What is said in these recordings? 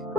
Épisode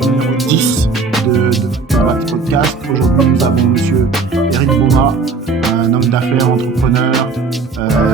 numéro 10 de Back Podcast. Aujourd'hui, nous avons Monsieur Eric Boma, un homme d'affaires, entrepreneur,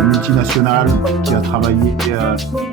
multinational, qui a travaillé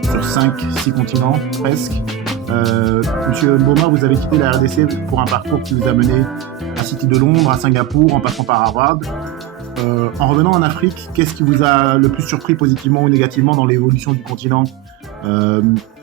sur 5-6 continents presque. Monsieur Boma, vous avez quitté la RDC pour un parcours qui vous a mené à City de Londres, à Singapour, en passant par Harvard. En revenant en Afrique, qu'est-ce qui vous a le plus surpris positivement ou négativement dans l'évolution du continent ?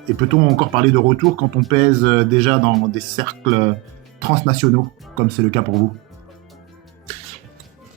Et peut-on encore parler de retour quand on pèse déjà dans des cercles transnationaux, comme c'est le cas pour vous ?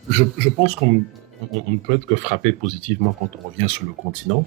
Je pense qu'on ne peut être que frappé positivement quand on revient sur le continent.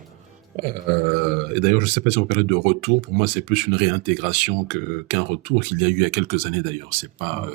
Et d'ailleurs, je ne sais pas si on parlait de retour. Pour moi, c'est plus une réintégration qu'un retour qu'il y a eu il y a quelques années d'ailleurs. C'est pas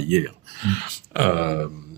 hier.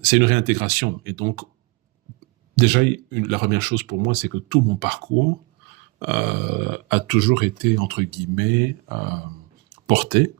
C'est une réintégration. Et donc, déjà, la première chose pour moi, c'est que tout mon parcours a toujours été, entre guillemets, porté.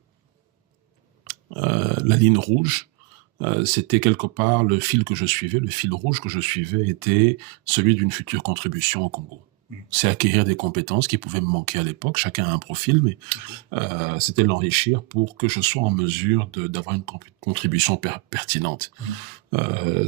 La ligne rouge, c'était quelque part le fil que je suivais, le fil rouge que je suivais était celui d'une future contribution au Congo. C'est acquérir des compétences qui pouvaient me manquer à l'époque. Chacun a un profil, mais c'était l'enrichir pour que je sois en mesure d'avoir une contribution pertinente.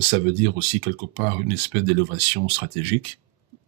Ça veut dire aussi quelque part une espèce d'élévation stratégique,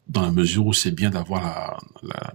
dans la mesure où c'est bien d'avoir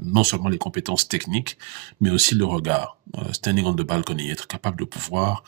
non seulement les compétences techniques, mais aussi le regard. Standing on the balcony, être capable de pouvoir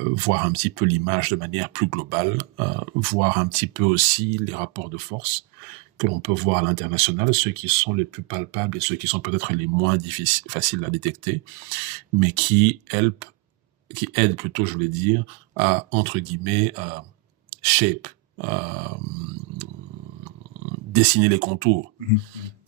voir un petit peu l'image de manière plus globale, voir un petit peu aussi les rapports de force que l'on peut voir à l'international, ceux qui sont les plus palpables et ceux qui sont peut-être les moins faciles à détecter, mais qui aident plutôt, je voulais dire, à, entre guillemets, shape, dessiner les contours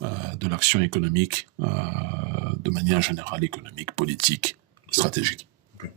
de l'action économique, de manière générale, économique, politique, stratégique. Okay.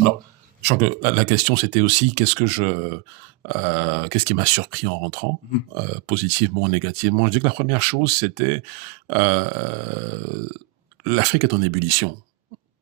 Alors, je crois que la question, c'était aussi qu'est-ce qui m'a surpris en rentrant, positivement ou négativement. Je dis que la première chose, c'était l'Afrique est en ébullition.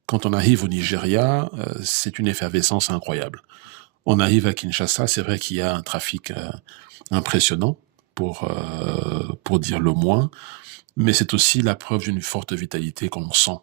Quand on arrive au Nigeria, c'est une effervescence incroyable. On arrive à Kinshasa, c'est vrai qu'il y a un trafic impressionnant, pour dire le moins, mais c'est aussi la preuve d'une forte vitalité qu'on sent,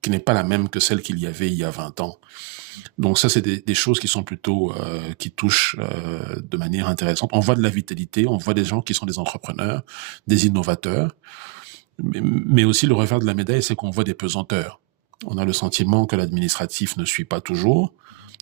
qui n'est pas la même que celle qu'il y avait il y a 20 ans. Donc ça, c'est des choses qui sont plutôt, qui touchent de manière intéressante. On voit de la vitalité, on voit des gens qui sont des entrepreneurs, des innovateurs, mais aussi le revers de la médaille, c'est qu'on voit des pesanteurs. On a le sentiment que l'administratif ne suit pas toujours,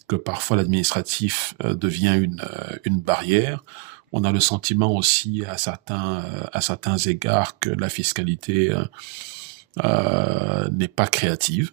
que parfois l'administratif devient une barrière. On a le sentiment aussi à certains égards que la fiscalité n'est pas créative,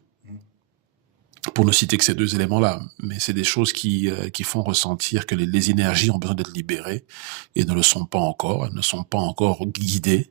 pour ne citer que ces deux éléments-là. Mais c'est des choses qui font ressentir que les énergies ont besoin d'être libérées et ne le sont pas encore. Elles ne sont pas encore guidées.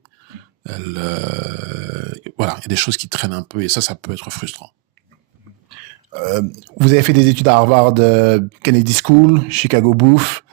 Voilà, il y a des choses qui traînent un peu et ça peut être frustrant. Vous avez fait des études à Harvard, Kennedy School, Chicago Booth,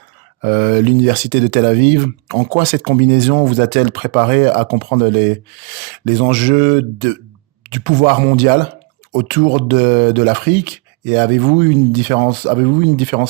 l'université de Tel Aviv. En quoi cette combinaison vous a-t-elle préparé à comprendre les enjeux du pouvoir mondial autour de l'Afrique ? Et avez-vous une différence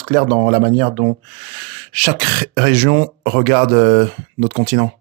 claire dans la manière dont chaque région regarde notre continent ?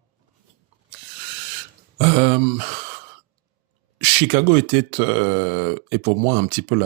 Chicago était et pour moi un petit peu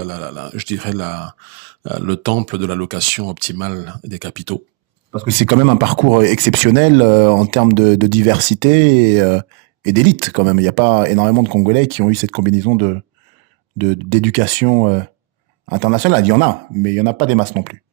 je dirais le temple de la location optimale des capitaux. Parce que c'est quand même un parcours exceptionnel en termes de diversité et d'élite quand même. Il n'y a pas énormément de Congolais qui ont eu cette combinaison d'éducation internationale. Il y en a, mais il n'y en a pas des masses non plus.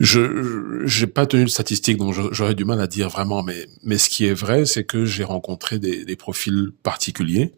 Je n'ai pas tenu de statistiques, donc j'aurais du mal à dire vraiment, mais ce qui est vrai, c'est que j'ai rencontré des profils particuliers,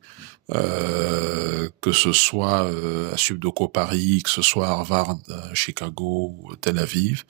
que ce soit à Subdeco Paris, que ce soit à Harvard, à Chicago ou Tel Aviv.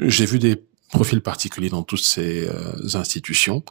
J'ai vu des profils particuliers dans toutes ces institutions.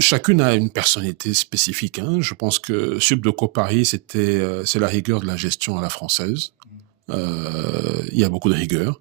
Chacune a une personnalité spécifique. Je pense que Subdeco Paris, c'est la rigueur de la gestion à la française. Il y a beaucoup de rigueur,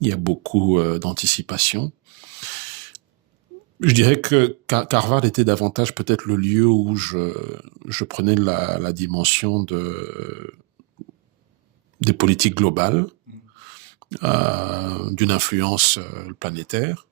il y a beaucoup d'anticipation. Je dirais que qu'Harvard était davantage peut-être le lieu où je prenais la dimension des politiques globales, d'une influence planétaire.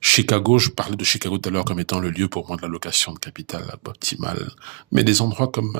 Chicago, je parlais de Chicago tout à l'heure comme étant le lieu pour moi de l'allocation de capital optimale. Mais des endroits comme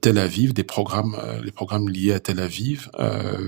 Tel Aviv, les programmes liés à Tel Aviv,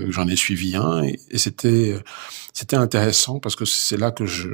j'en ai suivi un et c'était intéressant parce que c'est là que je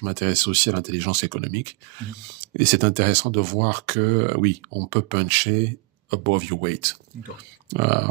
m'intéressais aussi à l'intelligence économique. Et c'est intéressant de voir que oui, on peut puncher above your weight.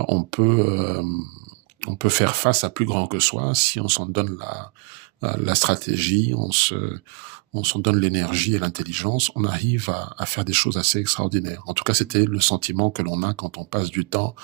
On peut faire face à plus grand que soi si on s'en donne la stratégie, on s'en donne l'énergie et l'intelligence, on arrive à faire des choses assez extraordinaires. En tout cas, c'était le sentiment que l'on a quand on passe du temps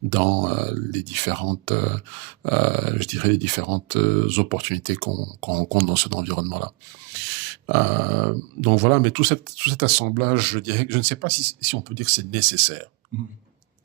dans les différentes, je dirais, les différentes opportunités qu'on rencontre dans cet environnement-là. Donc voilà, mais tout cet assemblage, je dirais que je ne sais pas si on peut dire que c'est nécessaire.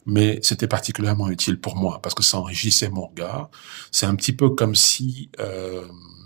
Mais c'était particulièrement utile pour moi parce que ça enrichissait mon regard. C'est un petit peu comme si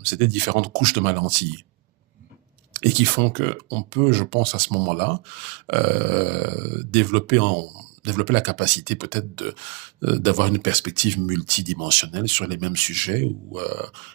c'était différentes couches de ma lentille et qui font que on peut, je pense, à ce moment-là, développer la capacité peut-être d'avoir une perspective multidimensionnelle sur les mêmes sujets ou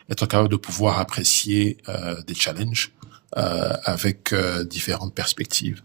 être capable de pouvoir apprécier des challenges avec différentes perspectives.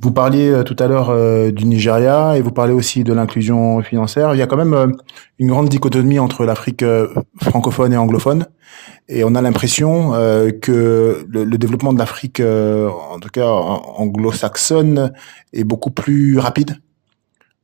Vous parliez tout à l'heure du Nigeria et vous parlez aussi de l'inclusion financière. Il y a quand même une grande dichotomie entre l'Afrique francophone et anglophone. Et on a l'impression que le développement de l'Afrique, en tout cas anglo-saxonne, est beaucoup plus rapide.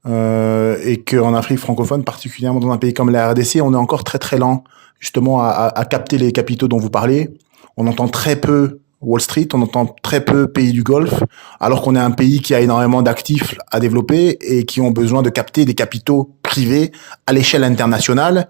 Et qu'en Afrique francophone, particulièrement dans un pays comme la RDC, on est encore très très lent justement à capter les capitaux dont vous parlez. On entend très peu Wall Street, on entend très peu pays du Golfe, alors qu'on est un pays qui a énormément d'actifs à développer et qui ont besoin de capter des capitaux privés à l'échelle internationale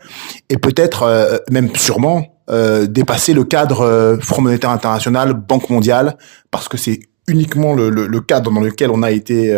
et peut-être même sûrement dépasser le cadre Fonds monétaire international, Banque mondiale, parce que c'est uniquement le cadre dans lequel on a été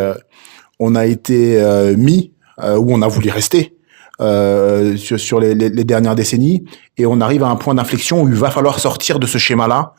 mis, où on a voulu rester sur les dernières décennies, et on arrive à un point d'inflexion où il va falloir sortir de ce schéma-là,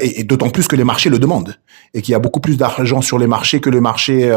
et d'autant plus que les marchés le demandent, et qu'il y a beaucoup plus d'argent sur les marchés que le marché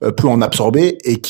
peut en absorber, et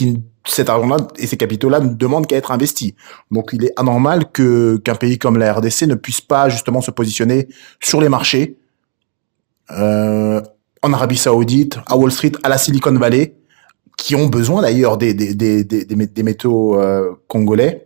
cet argent-là et ces capitaux-là ne demandent qu'à être investis. Donc il est anormal qu'un pays comme la RDC ne puisse pas justement se positionner sur les marchés, en Arabie Saoudite, à Wall Street, à la Silicon Valley, qui ont besoin d'ailleurs des métaux congolais,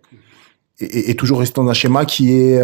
et toujours rester dans un schéma qui est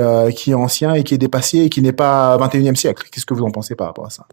ancien et qui est dépassé et qui n'est pas 21e siècle. Qu'est-ce que vous en pensez par rapport à ça?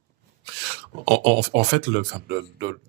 En fait,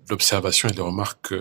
l'observation et les remarques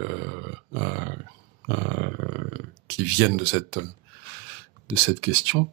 qui viennent de cette question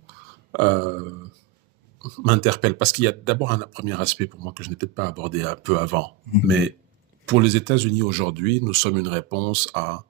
m'interpellent, parce qu'il y a d'abord un premier aspect pour moi que je n'ai peut-être pas abordé un peu avant, mais pour les États-Unis aujourd'hui, nous sommes une réponse à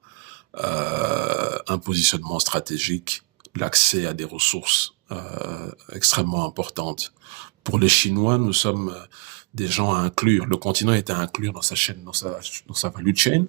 un positionnement stratégique, l'accès à des ressources extrêmement importantes. Pour les Chinois, nous sommes des gens à inclure. Le continent est à inclure dans sa chaîne, dans sa value chain,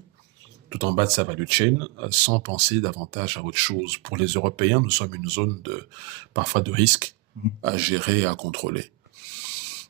tout en bas de sa value chain, sans penser davantage à autre chose. Pour les Européens, nous sommes une zone parfois de risque à gérer et à contrôler.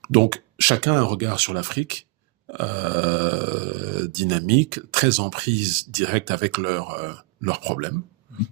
Donc, chacun a un regard sur l'Afrique dynamique, très en prise directe avec leurs problèmes,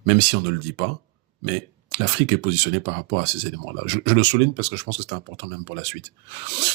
même si on ne le dit pas. Mais l'Afrique est positionnée par rapport à ces éléments-là. Je le souligne parce que je pense que c'est important même pour la suite.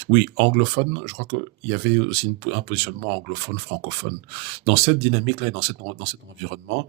Oui, anglophone, je crois qu'il y avait aussi un positionnement anglophone-francophone. Dans cette dynamique-là et dans cet environnement,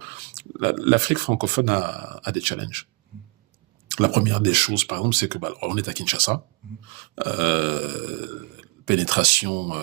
l'Afrique francophone a des challenges. La première des choses, par exemple, c'est que on est à Kinshasa. Pénétration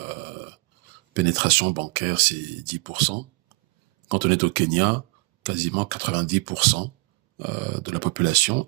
bancaire, c'est 10%. Quand on est au Kenya, quasiment 90% de la population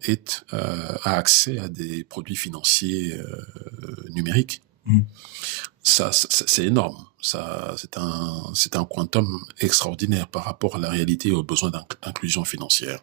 a accès à des produits financiers numériques. Ça, c'est énorme. C'est un quantum extraordinaire par rapport à la réalité et aux besoins d'inclusion financière.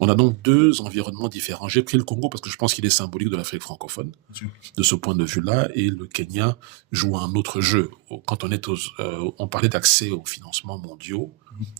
On a donc deux environnements différents. J'ai pris le Congo parce que je pense qu'il est symbolique de l'Afrique francophone, de ce point de vue-là, et le Kenya joue un autre jeu. Quand on parlait d'accès aux financements mondiaux,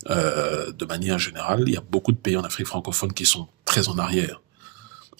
de manière générale, il y a beaucoup de pays en Afrique francophone qui sont très en arrière.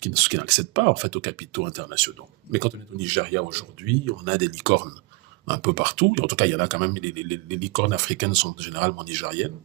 qui n'accèdent pas en fait aux capitaux internationaux. Mais quand on est au Nigeria aujourd'hui, on a des licornes un peu partout. En tout cas, il y en a quand même. Les licornes africaines sont généralement nigériennes.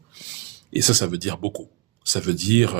Et ça veut dire beaucoup. Ça veut dire,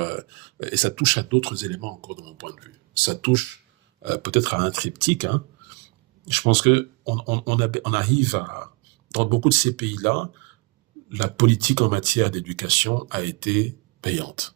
et ça touche à d'autres éléments encore de mon point de vue. Ça touche peut-être à un triptyque. Hein. Je pense que on arrive à, dans beaucoup de ces pays-là, la politique en matière d'éducation a été payante.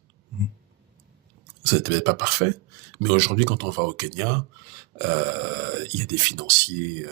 Ça n'était peut-être pas parfait, mais aujourd'hui, quand on va au Kenya, il y a des financiers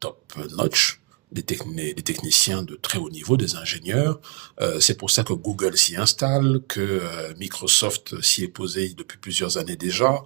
top-notch, des techniciens de très haut niveau, des ingénieurs. C'est pour ça que Google s'y installe, que Microsoft s'y est posé depuis plusieurs années déjà,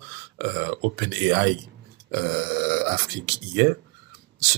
OpenAI Afrique y est.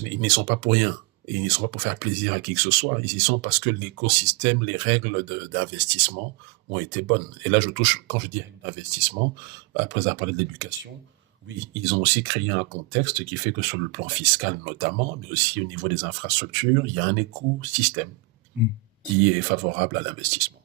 Ils n'y sont pas pour rien. Ils n'y sont pas pour faire plaisir à qui que ce soit. Ils y sont parce que l'écosystème, les règles d'investissement ont été bonnes. Et là, je touche, quand je dis investissement, après avoir parlé de l'éducation, oui, ils ont aussi créé un contexte qui fait que sur le plan fiscal notamment, mais aussi au niveau des infrastructures, il y a un écosystème qui est favorable à l'investissement.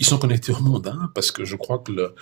Ils sont connectés au monde, hein, parce que je crois que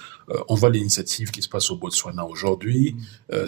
on voit l'initiative qui se passe au Botswana aujourd'hui,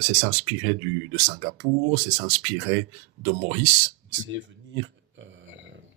c'est s'inspirer de Singapour, c'est s'inspirer de Maurice, c'est venir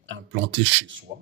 implanter chez soi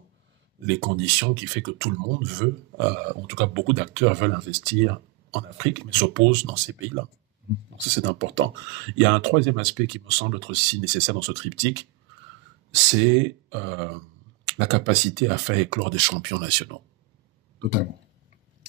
les conditions qui fait que tout le monde veut, en tout cas beaucoup d'acteurs veulent investir en Afrique, mais s'opposent dans ces pays-là. Donc ça, c'est important. Il y a un troisième aspect qui me semble être aussi nécessaire dans ce triptyque, c'est la capacité à faire éclore des champions nationaux. Totalement.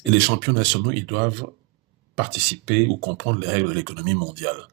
Et les champions nationaux, ils doivent participer ou comprendre les règles de l'économie mondiale,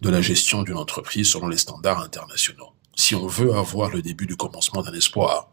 de la gestion d'une entreprise selon les standards internationaux. Si on veut avoir le début du commencement d'un espoir,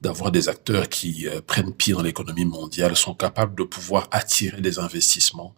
d'avoir des acteurs qui prennent pied dans l'économie mondiale, sont capables de pouvoir attirer des investissements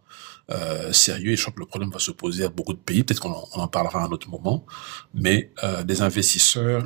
sérieux. Et je crois que le problème va se poser à beaucoup de pays, peut-être qu'on en parlera à un autre moment, mais les investisseurs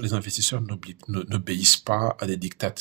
n'obéissent pas à des diktats.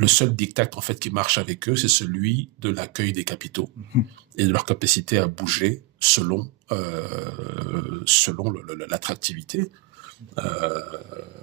Le seul diktat en fait qui marche avec eux, c'est celui de l'accueil des capitaux et de leur capacité à bouger selon l'attractivité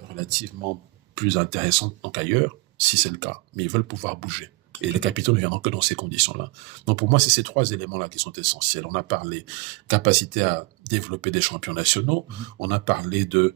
relativement plus intéressante qu'ailleurs, si c'est le cas. Mais ils veulent pouvoir bouger. Et les capitaux ne viendront que dans ces conditions-là. Donc pour moi, c'est ces trois éléments-là qui sont essentiels. On a parlé capacité à développer des champions nationaux. On a parlé de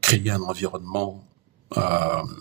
créer un environnement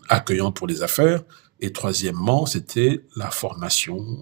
accueillant pour les affaires. Et troisièmement, c'était la formation,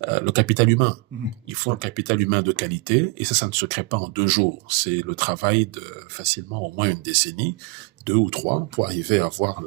le capital humain. Il faut un capital humain de qualité, et ça ne se crée pas en 2 jours. C'est le travail de facilement au moins une décennie, 2 ou 3, pour arriver à avoir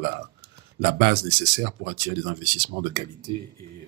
la base nécessaire pour attirer des investissements de qualité. Et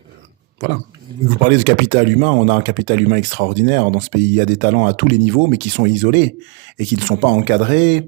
voilà. Vous parlez de capital humain, on a un capital humain extraordinaire dans ce pays. Il y a des talents à tous les niveaux, mais qui sont isolés et qui ne sont pas encadrés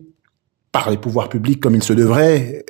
par les pouvoirs publics comme il se devrait,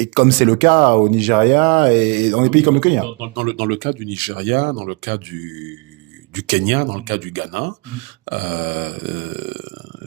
et comme c'est le cas au Nigeria et dans des pays comme le Kenya. Dans le cas du Nigeria, dans le cas du Kenya, dans le cas du Ghana,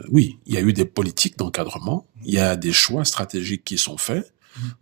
oui, il y a eu des politiques d'encadrement, il y a des choix stratégiques qui sont faits.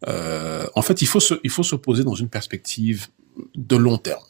En fait, il faut se poser dans une perspective de long terme.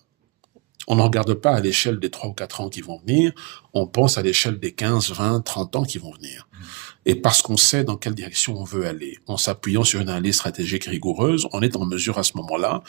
On ne regarde pas à l'échelle des 3 ou 4 ans qui vont venir, on pense à l'échelle des 15, 20, 30 ans qui vont venir. Et parce qu'on sait dans quelle direction on veut aller, en s'appuyant sur une analyse stratégique rigoureuse, on est en mesure à ce moment-là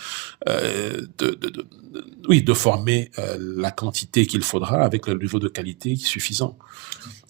de former la quantité qu'il faudra avec le niveau de qualité suffisant.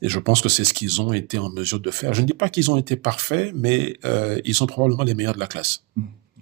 Et je pense que c'est ce qu'ils ont été en mesure de faire. Je ne dis pas qu'ils ont été parfaits, mais ils sont probablement les meilleurs de la classe.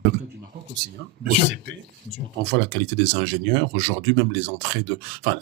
Le cas du Maroc aussi, hein, au CP, quand on voit la qualité des ingénieurs, aujourd'hui même les entrées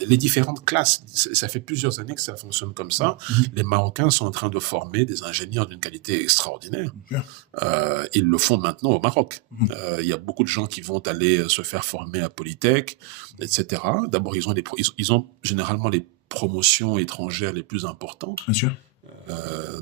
les différentes classes, ça fait plusieurs années que ça fonctionne comme ça. Les Marocains sont en train de former des ingénieurs d'une qualité extraordinaire. Ils le font maintenant au Maroc. Il y a beaucoup de gens qui vont aller se faire former à Polytech, etc. D'abord, ils ont généralement les promotions étrangères les plus importantes. Bien sûr.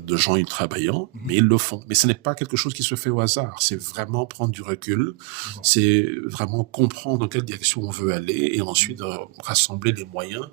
De gens ultra brillants, mais ils le font. Mais ce n'est pas quelque chose qui se fait au hasard. C'est vraiment prendre du recul, c'est vraiment comprendre dans quelle direction on veut aller et ensuite rassembler les moyens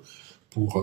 pour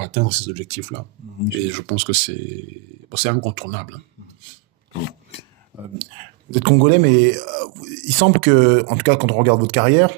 atteindre ces objectifs-là. Et je pense que c'est incontournable. Vous êtes congolais, mais il semble que, en tout cas, quand on regarde votre carrière,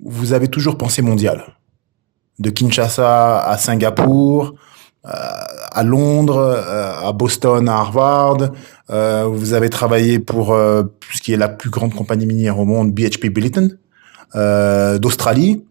vous avez toujours pensé mondial. De Kinshasa à Singapour, à Londres, à Boston, à Harvard. Vous avez travaillé pour ce qui est la plus grande compagnie minière au monde, BHP Billiton, d'Australie.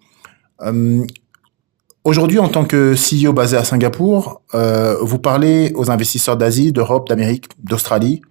Aujourd'hui, en tant que CEO basé à Singapour, vous parlez aux investisseurs d'Asie, d'Europe, d'Amérique, d'Australie.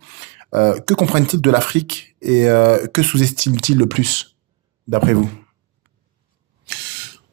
Que comprennent-ils de l'Afrique et que sous-estiment-ils le plus, d'après vous?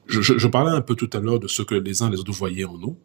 Je parlais un peu tout à l'heure de ce que les uns et les autres voyaient en nous.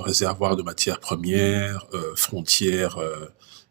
Réservoir de matières premières, frontières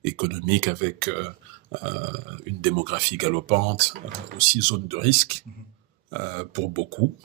économiques avec une démographie galopante, aussi zone de risque pour beaucoup,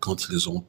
quand ils ont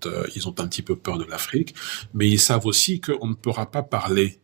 un petit peu peur de l'Afrique. Mais ils savent aussi qu'on ne pourra pas parler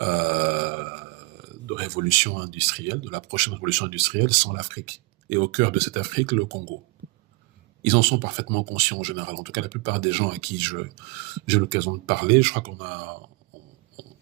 de révolution industrielle, de la prochaine révolution industrielle, sans l'Afrique. Et au cœur de cette Afrique, le Congo. Ils en sont parfaitement conscients en général. En tout cas, la plupart des gens à qui j'ai l'occasion de parler, je crois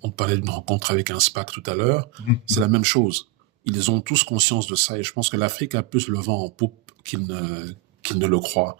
on parlait d'une rencontre avec un SPAC tout à l'heure, c'est la même chose. Ils ont tous conscience de ça et je pense que l'Afrique a plus le vent en poupe qu'ils ne le croient.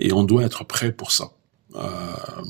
Et on doit être prêt pour ça. Ça,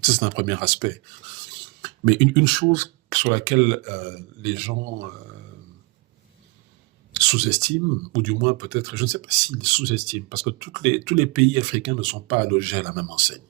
c'est un premier aspect. Mais une chose sur laquelle les gens sous-estiment, ou du moins peut-être, je ne sais pas s'ils sous-estiment, parce que tous les pays africains ne sont pas logés à la même enseigne.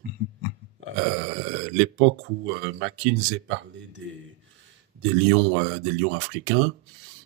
L'époque où McKinsey parlait des lions africains,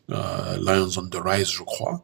Lions on the Rise, je crois,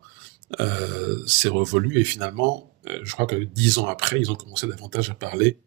c'est revolu et finalement, je crois que 10 ans après, ils ont commencé davantage à parler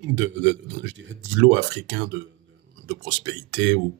je dirais, d'îlots africains de prospérité ou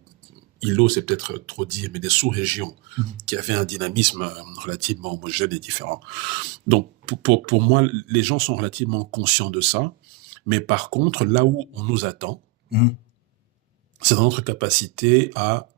îlots, c'est peut-être trop dit, mais des sous-régions qui avaient un dynamisme relativement homogène et différent. Donc, pour moi, les gens sont relativement conscients de ça, mais par contre, là où on nous attend, c'est dans notre capacité à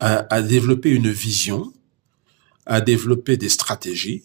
à développer une vision, à développer des stratégies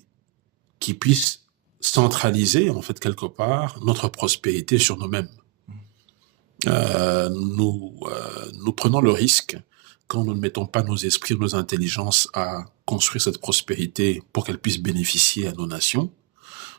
qui puissent centraliser, en fait, quelque part, notre prospérité sur nous-mêmes. Nous prenons le risque, quand nous ne mettons pas nos esprits, nos intelligences à construire cette prospérité pour qu'elle puisse bénéficier à nos nations,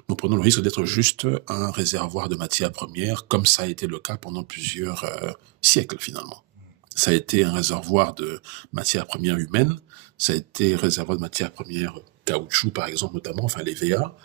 nous prenons le risque d'être juste un réservoir de matières premières, comme ça a été le cas pendant plusieurs siècles finalement. Ça a été un réservoir de matières premières humaines, ça a été un réservoir de matières premières caoutchouc par exemple notamment, enfin les VA,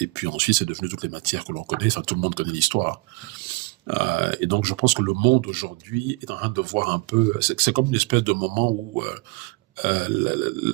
et puis ensuite c'est devenu toutes les matières que l'on connaît, enfin tout le monde connaît l'histoire. Et donc, je pense que le monde aujourd'hui est en train de voir un peu. C'est comme une espèce de moment où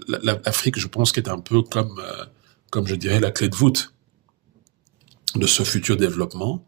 l'Afrique, je pense, qu'est un peu comme je dirais, la clé de voûte de ce futur développement.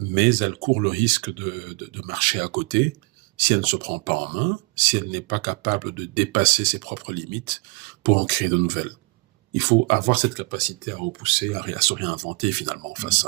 Mais elle court le risque de marcher à côté si elle ne se prend pas en main, si elle n'est pas capable de dépasser ses propres limites pour en créer de nouvelles. Il faut avoir cette capacité à repousser, à se réinventer finalement face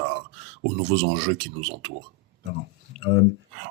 aux nouveaux enjeux qui nous entourent.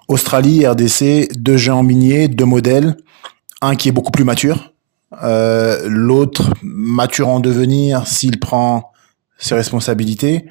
Australie, RDC, 2 géants miniers, 2 modèles. Un qui est beaucoup plus mature, l'autre mature en devenir s'il prend ses responsabilités.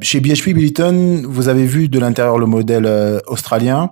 Chez BHP Billiton, vous avez vu de l'intérieur le modèle australien,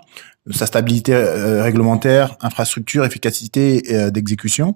sa stabilité réglementaire, infrastructure, efficacité d'exécution.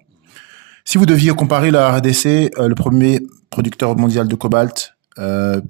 Si vous deviez comparer la RDC, le premier producteur mondial de cobalt,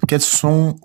quels sont,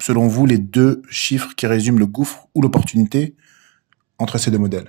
selon vous, les 2 chiffres qui résument le gouffre ou l'opportunité entre ces 2 modèles?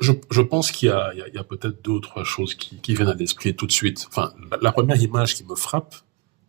Je pense qu'il y a peut-être 2 ou 3 choses qui viennent à l'esprit tout de suite. Enfin, la première image qui me frappe,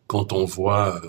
quand on voit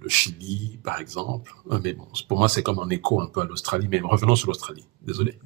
le Chili, par exemple, mais bon, pour moi, c'est comme un écho un peu à l'Australie, mais revenons sur l'Australie, désolé.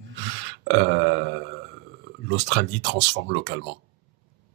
L'Australie transforme localement,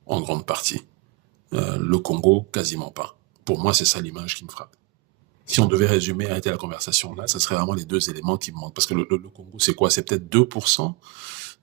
en grande partie. Le Congo, quasiment pas. Pour moi, c'est ça l'image qui me frappe. Si on devait résumer, arrêter la conversation là, ça serait vraiment les 2 éléments qui me manquent. Parce que le Congo, c'est quoi? C'est peut-être 2%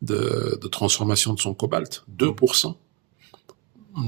de transformation de son cobalt. 2%.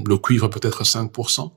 Le cuivre, peut-être 5%.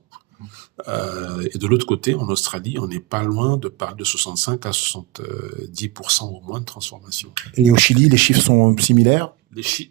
Et de l'autre côté, en Australie, on n'est pas loin de parler de 65 à 70% au moins de transformation. Et au Chili, les chiffres sont similaires?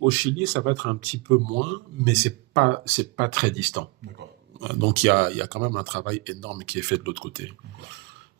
Au Chili, ça va être un petit peu moins, mais c'est pas très distant. D'accord. Donc il y a quand même un travail énorme qui est fait de l'autre côté.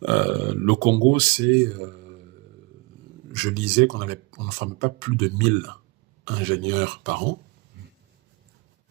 Le Congo, je lisais qu'on ne formait pas plus de 1000 ingénieurs par an.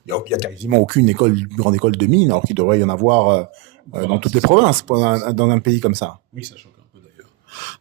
Il y a quasiment aucune grande école de mine, alors qu'il devrait y en avoir dans toutes les provinces, dans un pays comme ça. Oui, ça choque un peu d'ailleurs.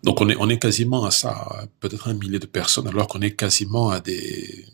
Donc on est quasiment à ça, peut-être 1 millier de personnes, alors qu'on est quasiment à des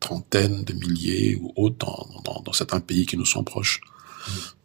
trentaines de milliers ou autres dans certains pays qui nous sont proches.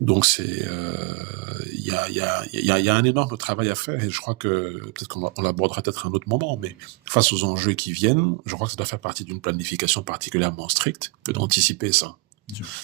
Donc il y a un énorme travail à faire, et je crois que peut-être qu'on l'abordera peut-être à un autre moment, mais face aux enjeux qui viennent, je crois que ça doit faire partie d'une planification particulièrement stricte que d'anticiper ça.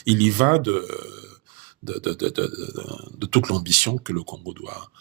Il y va de toute l'ambition que le Congo doit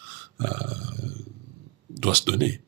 se donner.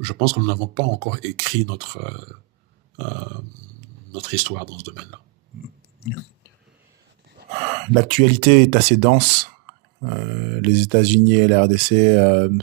Je pense que nous n'avons pas encore écrit notre histoire dans ce domaine-là. L'actualité est assez dense. Les États-Unis et la RDC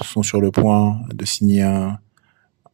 sont sur le point de signer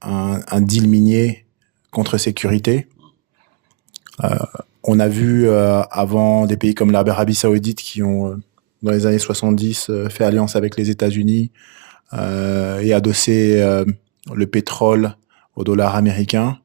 un deal minier contre sécurité. On a vu avant des pays comme l'Arabie Saoudite qui ont, dans les années 70, fait alliance avec les États-Unis et adossé le pétrole au dollar américain.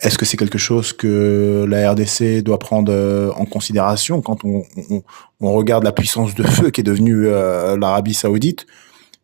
Est-ce que c'est quelque chose que la RDC doit prendre en considération quand on regarde la puissance de feu qu'est devenue l'Arabie Saoudite?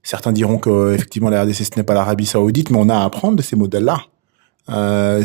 Certains diront qu'effectivement la RDC ce n'est pas l'Arabie Saoudite, mais on a à apprendre de ces modèles-là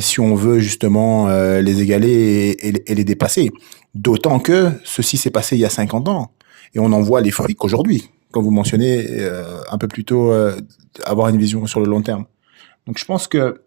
si on veut justement les égaler et les dépasser. D'autant que ceci s'est passé il y a 50 ans et on en voit les fruits qu'aujourd'hui, comme vous mentionnez un peu plus tôt, avoir une vision sur le long terme. Donc je pense que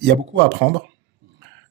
il y a beaucoup à apprendre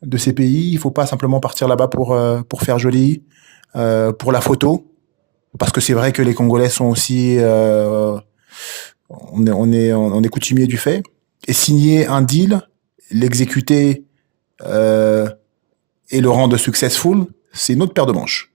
de ces pays. Il ne faut pas simplement partir là-bas pour faire joli, pour la photo, parce que c'est vrai que les Congolais sont aussi... on est coutumier du fait. Et signer un deal, l'exécuter et le rendre successful, c'est une autre paire de manches.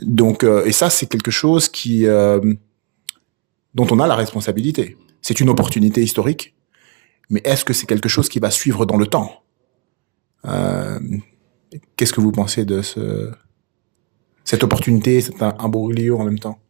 Donc, et ça, c'est quelque chose dont on a la responsabilité. C'est une opportunité historique. Mais est-ce que c'est quelque chose qui va suivre dans le temps? Qu'est-ce que vous pensez de cette opportunité, c'est un imbroglio en même temps?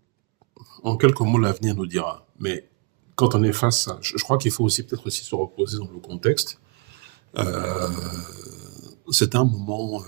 En quelques mots, l'avenir nous dira. Mais quand on est face à... Je crois qu'il faut aussi peut-être aussi se reposer dans le contexte. C'est un moment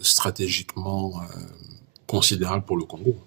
stratégiquement considérable pour le Congo.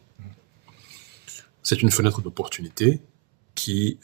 C'est une fenêtre d'opportunité qui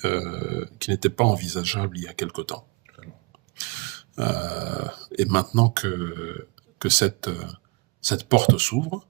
n'était pas envisageable il y a quelque temps. Et maintenant que cette porte s'ouvre,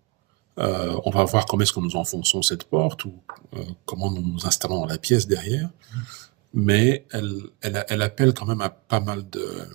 on va voir comment est-ce que nous enfonçons cette porte ou comment nous nous installons dans la pièce derrière. Mais elle appelle quand même à pas mal de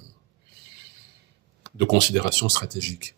considérations stratégiques.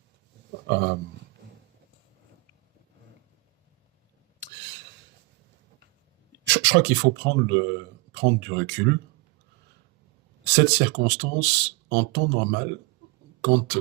Je crois qu'il faut prendre du recul. Cette circonstance, en temps normal, quand,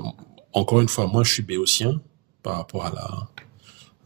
encore une fois, moi je suis béotien par rapport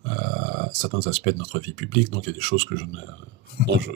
à certains aspects de notre vie publique, donc il y a des choses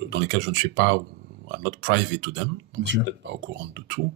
dans lesquelles je ne suis pas, ou I'm not privy to them, donc je ne suis peut-être pas au courant de tout.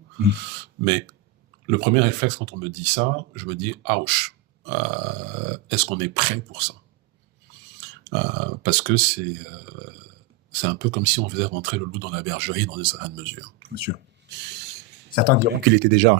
Mais le premier réflexe quand on me dit ça, je me dis, ouch, est-ce qu'on est prêt pour ça? Parce que c'est un peu comme si on faisait rentrer le loup dans la bergerie dans une certaine mesure. Bien sûr. Certains diront qu'il était déjà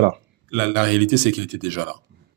là. La réalité, c'est qu'il était déjà là.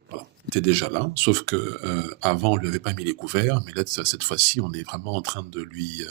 Voilà. Il était déjà là, sauf que avant, on lui avait pas mis les couverts, mais là, cette fois-ci, on est vraiment en train de lui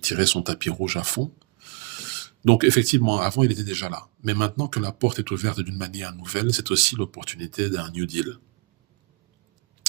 tirer son tapis rouge à fond. Donc, effectivement, avant, il était déjà là. Mais maintenant que la porte est ouverte d'une manière nouvelle, c'est aussi l'opportunité d'un New Deal.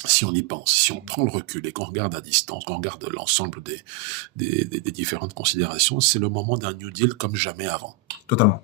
Si on y pense, si on prend le recul et qu'on regarde à distance, qu'on regarde l'ensemble des différentes considérations, c'est le moment d'un New Deal comme jamais avant. Totalement.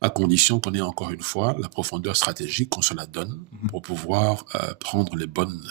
À condition qu'on ait encore une fois la profondeur stratégique, qu'on se la donne pour pouvoir prendre les bonnes...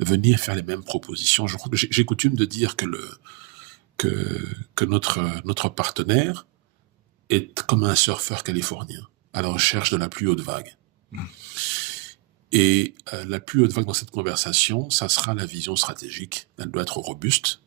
venir faire les mêmes propositions. Je crois que j'ai coutume de dire que notre partenaire est comme un surfeur californien, à la recherche de la plus haute vague. Et la plus haute vague dans cette conversation, ça sera la vision stratégique. Elle doit être robuste.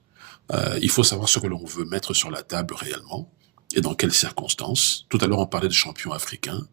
Il faut savoir ce que l'on veut mettre sur la table réellement et dans quelles circonstances. Tout à l'heure, on parlait de champions africains.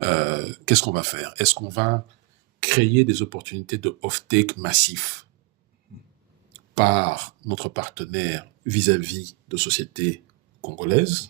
Qu'est-ce qu'on va faire? Est-ce qu'on va créer des opportunités de off-take massif par notre partenaire vis-à-vis de sociétés congolaises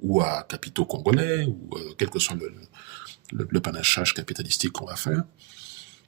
ou à capitaux congolais ou quel que soit le panachage capitalistique qu'on va faire?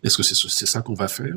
Est-ce que c'est ça qu'on va faire?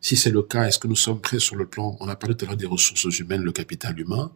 Si c'est le cas, est-ce que nous sommes prêts sur le plan, on a parlé tout à l'heure des ressources humaines, le capital humain.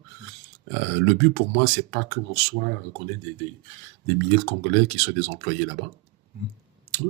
Le but pour moi, c'est pas qu'on ait des milliers de Congolais qui soient des employés là-bas.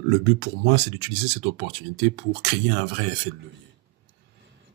Le but pour moi, c'est d'utiliser cette opportunité pour créer un vrai effet de levier,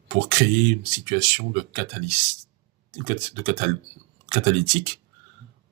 pour créer une situation de catalytique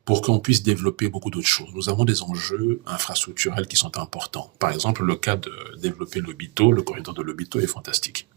pour qu'on puisse développer beaucoup d'autres choses. Nous avons des enjeux infrastructurels qui sont importants. Par exemple, le cas de développer Lobito, le corridor de Lobito est fantastique.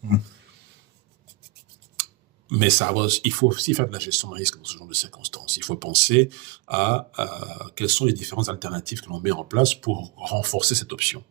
Mais il faut aussi faire de la gestion de risque dans ce genre de circonstances. Il faut penser à quelles sont les différentes alternatives que l'on met en place pour renforcer cette option.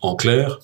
En clair,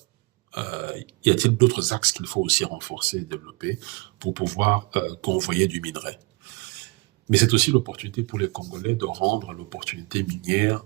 y a-t-il d'autres axes qu'il faut aussi renforcer et développer pour pouvoir convoyer du minerai? Mais c'est aussi l'opportunité pour les Congolais de rendre l'opportunité minière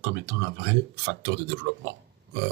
comme étant un vrai facteur de développement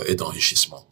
et d'enrichissement.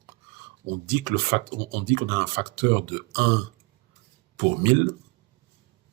On dit qu'on a un facteur de 1 pour 1000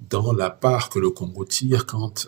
dans la part que le Congo tire quand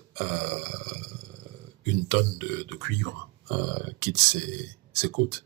une tonne de cuivre quitte ses côtes.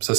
Ça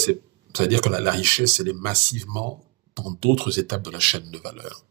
veut dire que la richesse, elle est massivement dans d'autres étapes de la chaîne de valeur.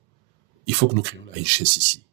Il faut que nous créions la richesse ici.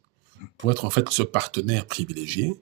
Pour être en fait ce partenaire privilégié,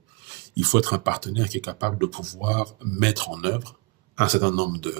il faut être un partenaire qui est capable de pouvoir mettre en œuvre un certain nombre de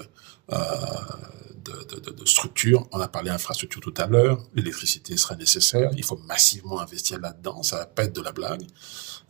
structures. On a parlé d'infrastructures tout à l'heure, l'électricité sera nécessaire, il faut massivement investir là-dedans, ça ne va pas être de la blague.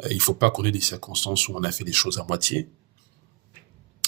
Il ne faut pas qu'on ait des circonstances où on a fait les choses à moitié.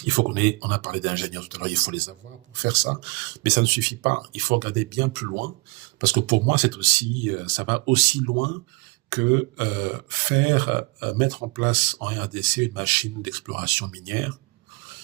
Il faut on a parlé d'ingénieurs tout à l'heure, il faut les avoir pour faire ça. Mais ça ne suffit pas, il faut regarder bien plus loin, parce que pour moi, ça va aussi loin que mettre en place en RDC une machine d'exploration minière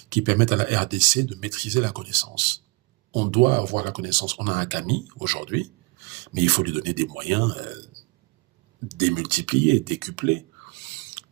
qui permette à la RDC de maîtriser la connaissance. On doit avoir la connaissance. On a un CAMI aujourd'hui, mais il faut lui donner des moyens démultipliés, décuplés.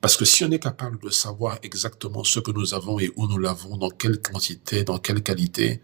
Parce que si on est capable de savoir exactement ce que nous avons et où nous l'avons, dans quelle quantité, dans quelle qualité,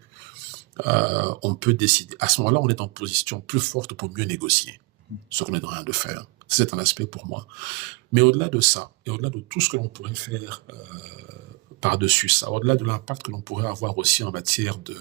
on peut décider. À ce moment-là, on est en position plus forte pour mieux négocier ce qu'on est en train de faire. C'est un aspect pour moi. Mais au-delà de ça, et au-delà de tout ce que l'on pourrait faire par-dessus ça, au-delà de l'impact que l'on pourrait avoir aussi en matière de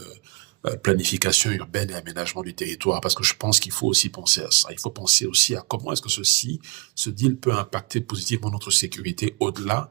planification urbaine et aménagement du territoire, parce que je pense qu'il faut aussi penser à ça. Il faut penser aussi à comment est-ce que ce deal peut impacter positivement notre sécurité au-delà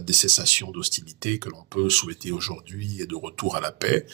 des cessations d'hostilité que l'on peut souhaiter aujourd'hui et de retour à la paix.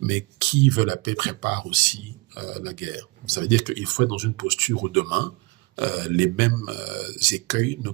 Mais qui veut la paix prépare aussi la guerre. Ça veut dire qu'il faut être dans une posture où demain, les mêmes écueils ne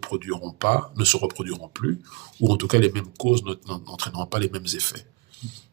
se reproduiront plus, ou en tout cas les mêmes causes n'entraîneront pas les mêmes effets.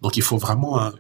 Donc il faut vraiment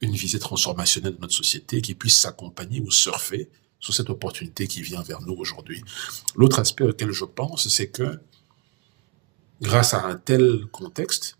une visée transformationnelle de notre société qui puisse s'accompagner ou surfer sur cette opportunité qui vient vers nous aujourd'hui. L'autre aspect auquel je pense, c'est que grâce à un tel contexte,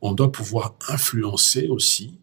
on doit pouvoir influencer aussi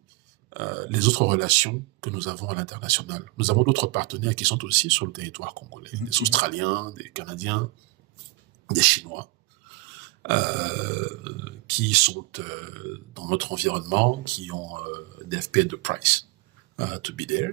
les autres relations que nous avons à l'international. Nous avons d'autres partenaires qui sont aussi sur le territoire congolais, des Australiens, des Canadiens, des Chinois, qui sont dans notre environnement, qui ont they've paid the price to be there.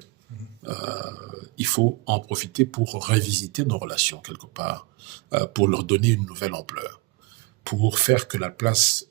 Il faut en profiter pour revisiter nos relations quelque part, pour leur donner une nouvelle ampleur, pour faire que la place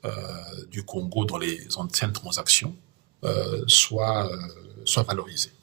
du Congo dans les anciennes transactions soit valorisée.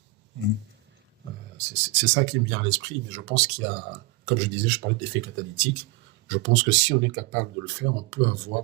C'est ça qui me vient à l'esprit, mais je pense qu'il y a, comme je disais, je parlais d'effet catalytique. Je pense que si on est capable de le faire, on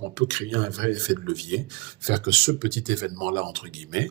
peut créer un vrai effet de levier, faire que ce petit événement-là, entre guillemets,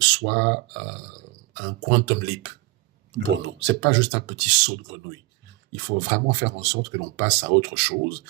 soit un quantum leap pour nous. C'est pas juste un petit saut de grenouille. Il faut vraiment faire en sorte que l'on passe à autre chose.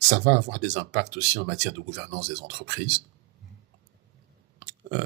Ça va avoir des impacts aussi en matière de gouvernance des entreprises.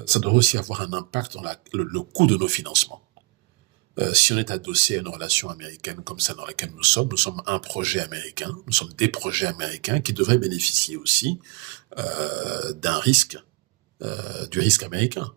Ça doit aussi avoir un impact dans le coût de nos financements. Si on est adossé à une relation américaine comme ça dans laquelle nous sommes un projet américain, nous sommes des projets américains qui devraient bénéficier aussi d'un risque, du risque américain.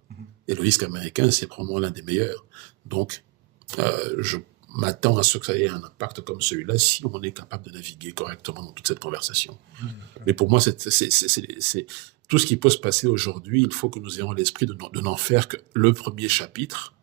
Et le risque américain, c'est probablement l'un des meilleurs. Donc, je m'attends à ce que ça ait un impact comme celui-là si on est capable de naviguer correctement dans toute cette conversation. Mais pour moi, c'est tout ce qui peut se passer aujourd'hui, il faut que nous ayons l'esprit de n'en faire que le premier chapitre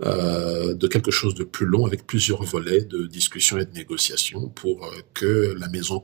de quelque chose de plus long avec plusieurs volets de discussion et de négociation pour que la maison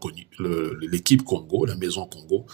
l'équipe Congo, la maison Congo,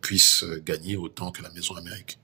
puisse gagner autant que la maison Amérique.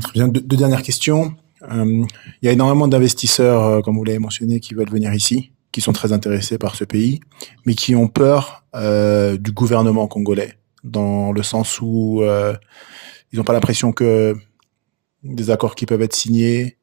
Très bien. Deux dernières questions. Il y a énormément d'investisseurs, comme vous l'avez mentionné, qui veulent venir ici, qui sont très intéressés par ce pays, mais qui ont peur du gouvernement congolais, dans le sens où ils n'ont pas l'impression que des accords qui peuvent être signés,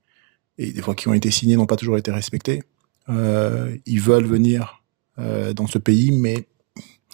et des fois qui ont été signés, n'ont pas toujours été respectés. Ils veulent venir dans ce pays, mais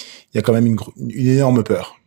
il y a quand même une énorme peur.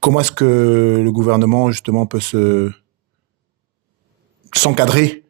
Comment est-ce que le gouvernement, justement, peut s'encadrer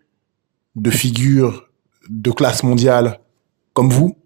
de figures de classe mondiale comme vous,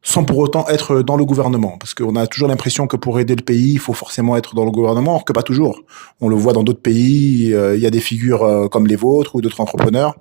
sans pour autant être dans le gouvernement? Parce qu'on a toujours l'impression que pour aider le pays, il faut forcément être dans le gouvernement, or que pas toujours. On le voit dans d'autres pays, il y a des figures comme les vôtres ou d'autres entrepreneurs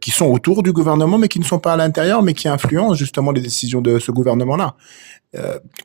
qui sont autour du gouvernement, mais qui ne sont pas à l'intérieur, mais qui influencent justement les décisions de ce gouvernement-là.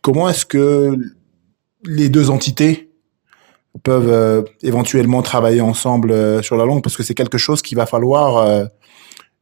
Comment est-ce que les deux entités peuvent éventuellement travailler ensemble sur la longue? Parce que c'est quelque chose qu'il va falloir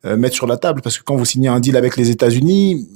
mettre sur la table. Parce que quand vous signez un deal avec les États-Unis,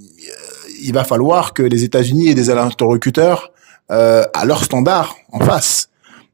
il va falloir que les États-Unis aient des interlocuteurs à leur standard en face.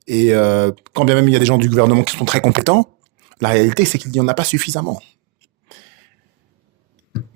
Et quand bien même il y a des gens du gouvernement qui sont très compétents, la réalité, c'est qu'il n'y en a pas suffisamment.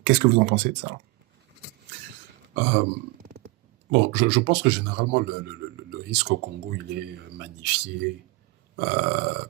Qu'est-ce que vous en pensez de ça? Bon, je pense que généralement, le risque au Congo, il est magnifié.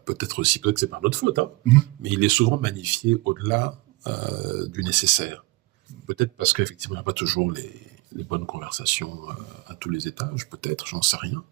Peut-être que c'est par notre faute, hein, mais il est souvent magnifié au-delà du nécessaire. Peut-être parce qu'effectivement, il n'y a pas toujours les bonnes conversations à tous les étages, peut-être, j'en sais rien.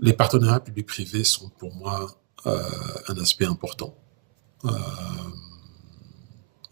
Les partenariats publics-privés sont pour moi un aspect important.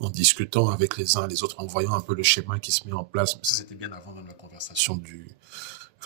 En discutant avec les uns et les autres, en voyant un peu le schéma qui se met en place, mais ça c'était bien avant même la conversation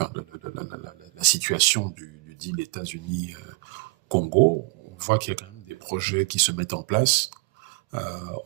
la situation du deal États-Unis-Congo, on voit qu'il y a quand même des projets qui se mettent en place.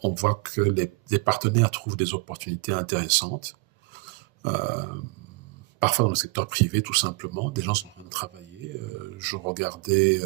On voit que les partenaires trouvent des opportunités intéressantes. Parfois dans le secteur privé, tout simplement, des gens sont en train de travailler. Je regardais,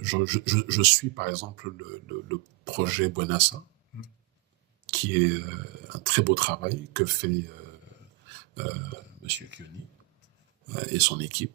je suis par exemple le projet Buenasa, qui est un très beau travail que fait Monsieur Kioni et son équipe.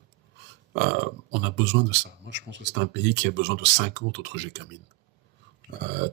On a besoin de ça. Moi, je pense que c'est un pays qui a besoin de 50 autres GECAMIN.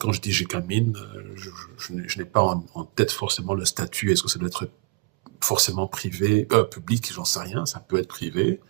Quand je dis GECAMIN, je n'ai pas en tête forcément le statut. Est-ce que ça doit être forcément privé, public, j'en sais rien, ça peut être privé,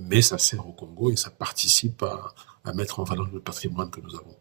mais ça sert au Congo et ça participe à mettre en valeur le patrimoine que nous avons.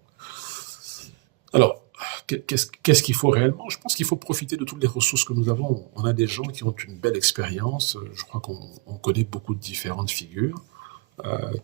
Alors, qu'est-ce qu'il faut réellement? Je pense qu'il faut profiter de toutes les ressources que nous avons. On a des gens qui ont une belle expérience, je crois qu'on connaît beaucoup de différentes figures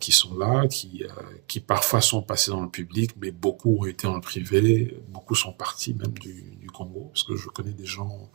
qui sont là, qui parfois sont passés dans le public, mais beaucoup ont été dans le privé, beaucoup sont partis même du Congo, parce que je connais des gens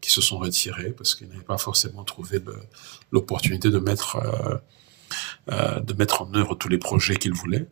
qui se sont retirés parce qu'ils n'avaient pas forcément trouvé l'opportunité de mettre en œuvre tous les projets qu'ils voulaient.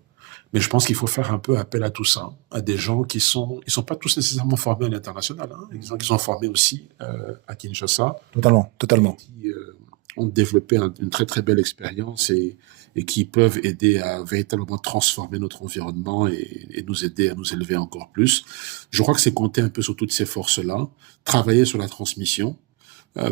Mais je pense qu'il faut faire un peu appel à tout ça, à des gens ils sont pas tous nécessairement formés à l'international, hein, des gens qui sont formés aussi à Kinshasa. Totalement. Qui ont développé une très très belle expérience et qui peuvent aider à véritablement transformer notre environnement et nous aider à nous élever encore plus. Je crois que c'est compter un peu sur toutes ces forces-là, travailler sur la transmission.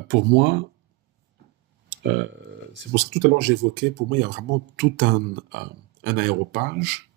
Pour moi, c'est pour ça que tout à l'heure j'évoquais, pour moi il y a vraiment tout un aéropage,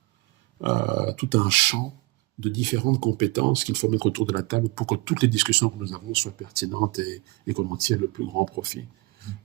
tout un champ de différentes compétences qu'il faut mettre autour de la table pour que toutes les discussions que nous avons soient pertinentes et qu'on en tire le plus grand profit.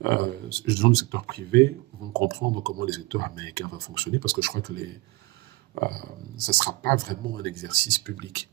Je dis dans le secteur privé, vont comprendre comment les secteurs américains vont fonctionner parce que je crois que ça ne sera pas vraiment un exercice public.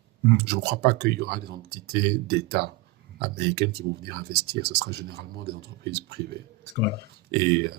Je ne crois pas qu'il y aura des entités d'État américaines qui vont venir investir. Ce sera généralement des entreprises privées. C'est correct. Et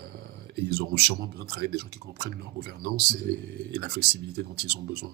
ils auront sûrement besoin de travailler avec des gens qui comprennent leur gouvernance et la flexibilité dont ils ont besoin.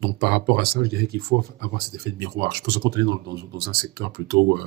Donc par rapport à ça, je dirais qu'il faut avoir cet effet de miroir. Je pense qu'on est dans un secteur plutôt...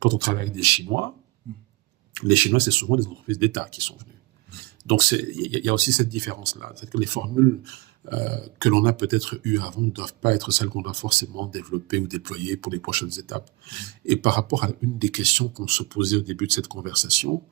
quand on travaille avec des Chinois, les Chinois, c'est souvent des entreprises d'État qui sont venues. Donc, il y a aussi cette différence-là. C'est que les formules que l'on a peut-être eues avant ne doivent pas être celles qu'on doit forcément développer ou déployer pour les prochaines étapes. Et par rapport à une des questions qu'on se posait au début de cette conversation,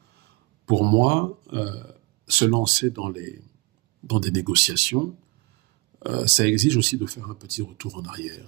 pour moi, se lancer dans dans des négociations, ça exige aussi de faire un petit retour en arrière.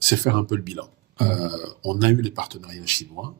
C'est faire un peu le bilan. On a eu les partenariats chinois,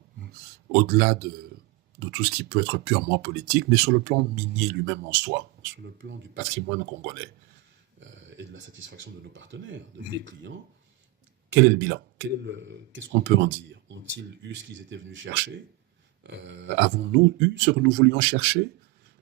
au-delà de tout ce qui peut être purement politique, mais sur le plan minier lui-même en soi, sur le plan du patrimoine congolais et de la satisfaction de nos partenaires, de nos clients. Quel est le bilan? Qu'est-ce qu'on peut en dire? Ont-ils eu ce qu'ils étaient venus chercher? Avons-nous eu ce que nous voulions chercher?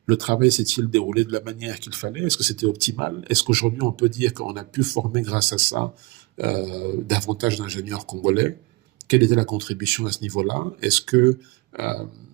Le travail s'est-il déroulé de la manière qu'il fallait? Est-ce que c'était optimal? Est-ce qu'aujourd'hui on peut dire qu'on a pu former grâce à ça davantage d'ingénieurs congolais? Quelle était la contribution à ce niveau-là? Est-ce que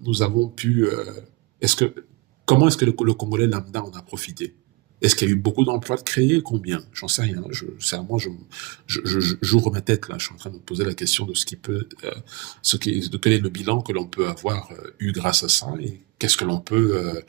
nous avons pu... comment est-ce que le Congolais lambda en a profité? Est-ce qu'il y a eu beaucoup d'emplois de créés? Combien? J'en sais rien. J'ouvre ma tête là. Je suis en train de me poser la question de quel est le bilan que l'on peut avoir eu grâce à ça et qu'est-ce que l'on peut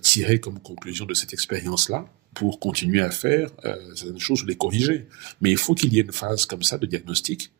tirer comme conclusion de cette expérience-là pour continuer à faire certaines choses ou les corriger. Mais il faut qu'il y ait une phase comme ça de diagnostic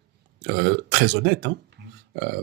très honnête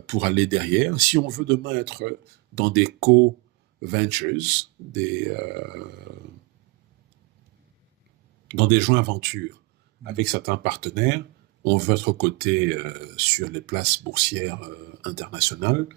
pour aller derrière. Si on veut demain être dans des co-ventures, dans des joints aventures avec certains partenaires, on veut être coté sur les places boursières internationales.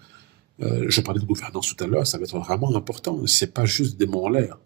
Je parlais de gouvernance tout à l'heure, ça va être vraiment important. C'est pas juste des mots en l'air.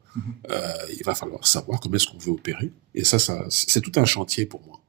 Il va falloir savoir comment est-ce qu'on veut opérer. Et ça c'est tout un chantier pour moi,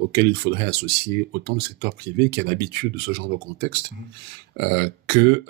auquel il faudrait associer autant le secteur privé qui a l'habitude de ce genre de contexte que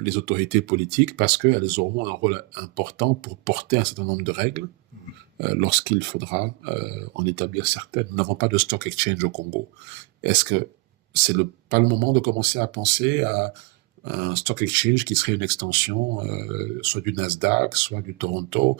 les autorités politiques, parce qu'elles auront un rôle important pour porter un certain nombre de règles lorsqu'il faudra en établir certaines. Nous n'avons pas de stock exchange au Congo. Est-ce que c'est pas le moment de commencer à penser à un stock exchange qui serait une extension soit du Nasdaq, soit du Toronto?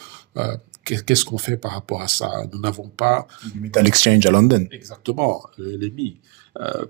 Qu'est-ce qu'on fait par rapport à ça? Nous n'avons pas... Du Metal Exchange à London. Exactement, l'EMI.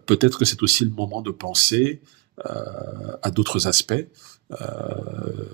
Peut-être que c'est aussi le moment de penser à d'autres aspects.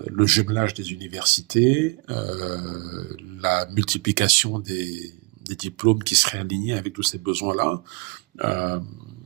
Le jumelage des universités, la multiplication des diplômes qui seraient alignés avec tous ces besoins-là.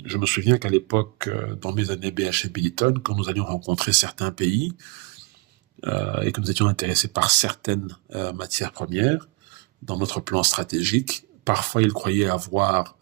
Je me souviens qu'à l'époque, dans mes années BHP Billiton, quand nous allions rencontrer certains pays et que nous étions intéressés par certaines matières premières, dans notre plan stratégique, parfois ils croyaient avoir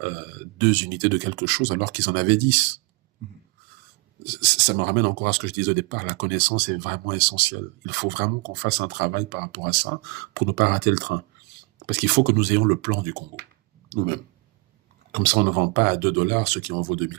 2 unités de quelque chose alors qu'ils en avaient 10. Ça me ramène encore à ce que je disais au départ, la connaissance est vraiment essentielle. Il faut vraiment qu'on fasse un travail par rapport à ça pour ne pas rater le train. Parce qu'il faut que nous ayons le plan du Congo, nous-mêmes. Comme ça, on ne vend pas à $2 ce qui en vaut 2000.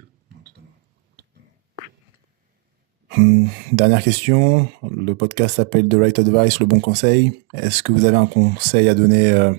Dernière question. Le podcast s'appelle The Right Advice, le bon conseil. Est-ce que vous avez un conseil à donner à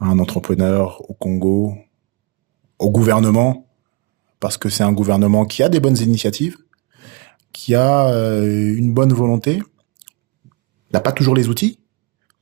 un entrepreneur au Congo, au gouvernement? Parce que c'est un gouvernement qui a des bonnes initiatives, qui a une bonne volonté, n'a pas toujours les outils,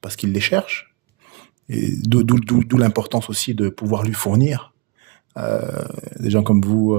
parce qu'il les cherche. Et d'où l'importance aussi de pouvoir lui fournir des gens comme vous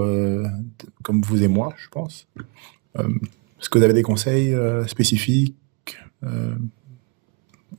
et moi, je pense. Est-ce que vous avez des conseils spécifiques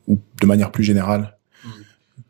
ou de manière plus générale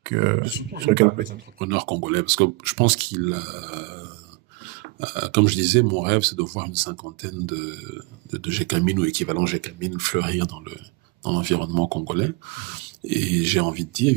sur lequel les entrepreneurs congolais, parce que je pense qu'il... comme je disais, mon rêve, c'est de voir une cinquantaine de Gécamines ou équivalent Gécamines fleurir dans l'environnement congolais. Et j'ai envie de dire,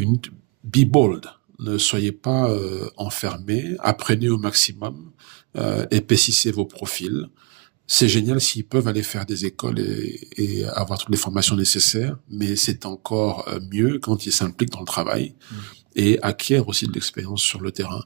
be bold. Ne soyez pas enfermés, apprenez au maximum, épaississez vos profils. C'est génial s'ils peuvent aller faire des écoles et avoir toutes les formations nécessaires, mais c'est encore mieux quand ils s'impliquent dans le travail et acquièrent aussi de l'expérience sur le terrain.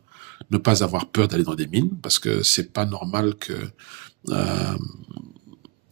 Ne pas avoir peur d'aller dans des mines, parce que c'est pas normal que...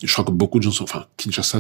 je crois que beaucoup de gens Kinshasa,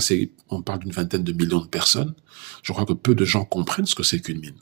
on parle d'une 20aine de millions de personnes. Je crois que peu de gens comprennent ce que c'est qu'une mine.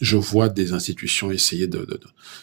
Je vois des institutions essayer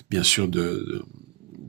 bien sûr de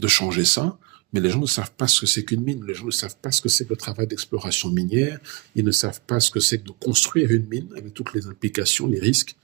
changer ça, mais les gens ne savent pas ce que c'est qu'une mine. Les gens ne savent pas ce que c'est que le travail d'exploration minière. Ils ne savent pas ce que c'est que de construire une mine avec toutes les implications, les risques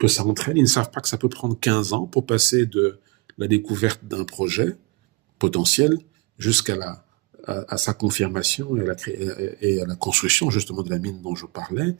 que ça entraîne. Ils ne savent pas que ça peut prendre 15 ans pour passer de la découverte d'un projet potentiel jusqu'à sa confirmation et à la construction justement de la mine dont je parlais.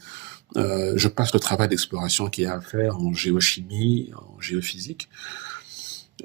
Je passe le travail d'exploration qu'il y a à faire en géochimie, en géophysique.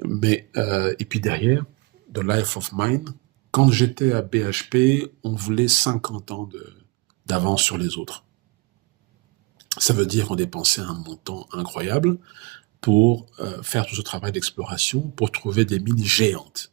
Mais, et puis derrière, The Life of Mine, quand j'étais à BHP, on voulait 50 ans d'avance sur les autres. Ça veut dire qu'on dépensait un montant incroyable pour faire tout ce travail d'exploration, pour trouver des mines géantes.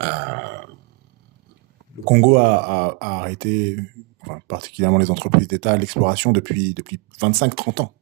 Le Congo a arrêté, enfin, particulièrement les entreprises d'État, l'exploration depuis 25-30 ans.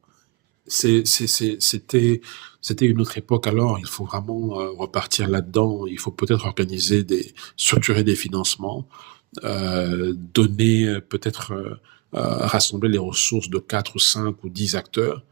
C'était une autre époque alors, il faut vraiment repartir là-dedans, il faut peut-être structurer des financements, donner peut-être rassembler les ressources de 4 ou 5 ou 10 acteurs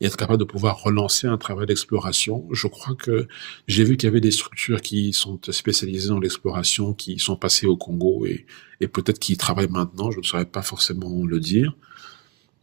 et être capable de pouvoir relancer un travail d'exploration. Je crois que j'ai vu qu'il y avait des structures qui sont spécialisées dans l'exploration, qui sont passées au Congo et peut-être qui y travaillent maintenant, je ne saurais pas forcément le dire.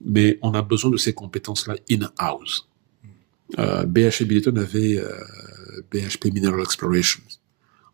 Mais on a besoin de ces compétences-là in-house. BHP Billiton avait BHP Mineral Exploration.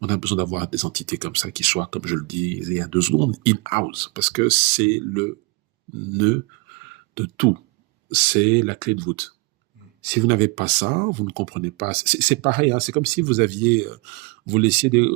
On a besoin d'avoir des entités comme ça qui soient, comme je le disais il y a 2 secondes, in-house, parce que c'est le nœud de tout. C'est la clé de voûte. Si vous n'avez pas ça, vous ne comprenez pas. C'est pareil, hein, c'est comme si vous laissiez des...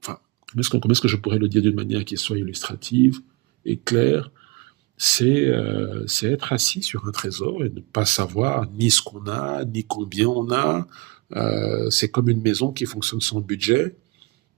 Enfin, comment est-ce que je pourrais le dire d'une manière qui soit illustrative et claire? C'est être assis sur un trésor et ne pas savoir ni ce qu'on a, ni combien on a. C'est comme une maison qui fonctionne sans budget,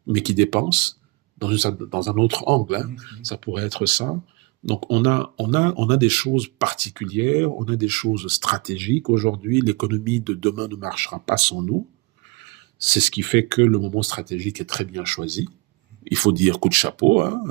mais qui dépense dans un autre angle. Hein. Ça pourrait être ça. Donc on a des choses particulières, on a des choses stratégiques. Aujourd'hui, l'économie de demain ne marchera pas sans nous. C'est ce qui fait que le moment stratégique est très bien choisi. Il faut dire coup de chapeau hein,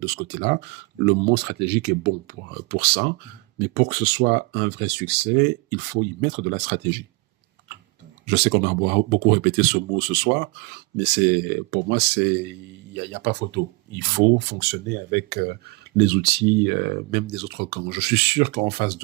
de ce côté-là. Le moment stratégique est bon pour ça, mais pour que ce soit un vrai succès, il faut y mettre de la stratégie. Je sais qu'on a beaucoup répété ce mot ce soir, mais pour moi, il n'y a pas photo. Il faut fonctionner avec les outils, même des autres camps. Je suis sûr qu'en face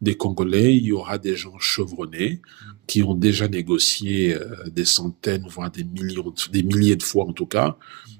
des Congolais, il y aura des gens chevronnés qui ont déjà négocié des centaines, voire des milliers de fois en tout cas,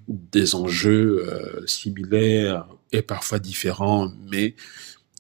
des enjeux similaires et parfois différents, mais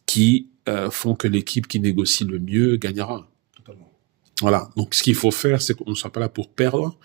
qui font que l'équipe qui négocie le mieux gagnera. Voilà, donc ce qu'il faut faire, c'est qu'on ne soit pas là pour perdre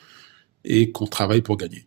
et qu'on travaille pour gagner.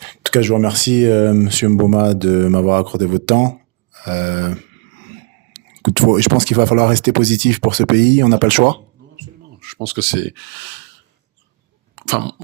En tout cas, je vous remercie, Monsieur Mboma, de m'avoir accordé votre temps. Je pense qu'il va falloir rester positif pour ce pays, on n'a pas le choix. Non, absolument. Je pense que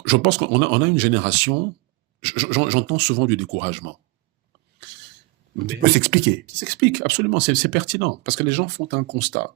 je pense qu'on a une génération, j'entends souvent du découragement. Qui peut s'expliquer. Qui s'explique, absolument, c'est pertinent, parce que les gens font un constat.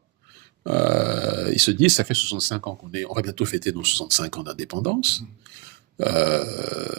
Ils se disent, ça fait 65 ans on va bientôt fêter nos 65 ans d'indépendance.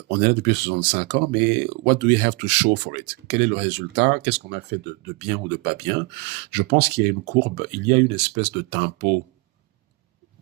On est là depuis 65 ans, mais what do we have to show for it? Quel est le résultat? Qu'est-ce qu'on a fait de bien ou de pas bien? Je pense qu'il y a une courbe, il y a une espèce de tempo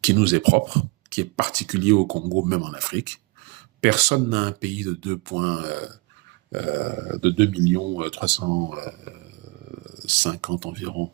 qui nous est propre, qui est particulier au Congo, même en Afrique. Personne n'a un pays de 2 350 environ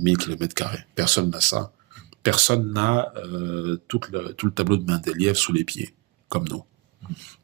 1000 km². Personne n'a ça. Personne n'a tout le tableau de Mendeleïev sous les pieds, comme nous.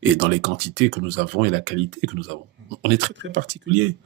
Et dans les quantités que nous avons et la qualité que nous avons. On est très, très particulier.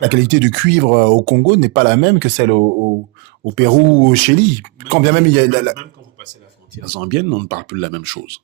La qualité du cuivre au Congo n'est pas la même que celle au Pérou ou au Chili. Quand bien même il y a... Même quand vous passez la frontière zambienne, on ne parle plus de la même chose.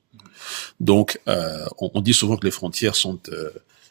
Donc, on dit souvent que les frontières sont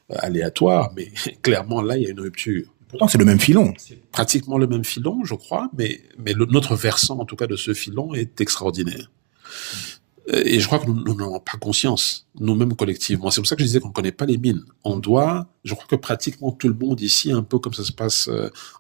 aléatoires, mais clairement, là, il y a une rupture. Pourtant, c'est le même filon. C'est pratiquement le même filon, je crois, mais notre versant, en tout cas, de ce filon est extraordinaire. Et je crois que nous n'en avons pas conscience, nous-mêmes collectivement. C'est pour ça que je disais qu'on ne connaît pas les mines. Je crois que pratiquement tout le monde ici, un peu comme ça se passe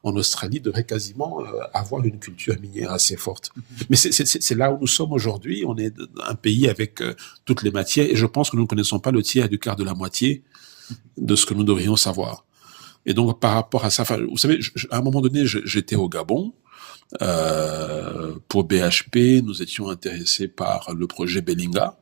en Australie, devrait quasiment avoir une culture minière assez forte. Mais c'est là où nous sommes aujourd'hui. On est un pays avec toutes les matières, et je pense que nous ne connaissons pas le tiers du quart de la moitié de ce que nous devrions savoir. Et donc, par rapport à ça, vous savez, à un moment donné, j'étais au Gabon. Pour BHP, nous étions intéressés par le projet Belinga.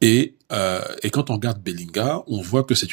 Et quand on regarde Belinga, on voit que c'est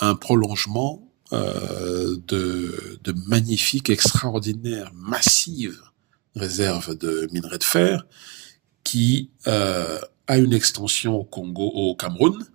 un prolongement de magnifiques, extraordinaires, massives réserves de minerais de fer qui a une extension au Cameroun,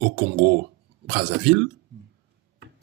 au Congo-Brazzaville,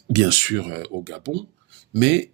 bien sûr au Gabon, mais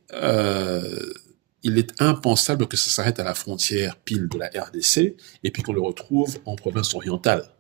il est impensable que ça s'arrête à la frontière pile de la RDC et puis qu'on le retrouve en province orientale.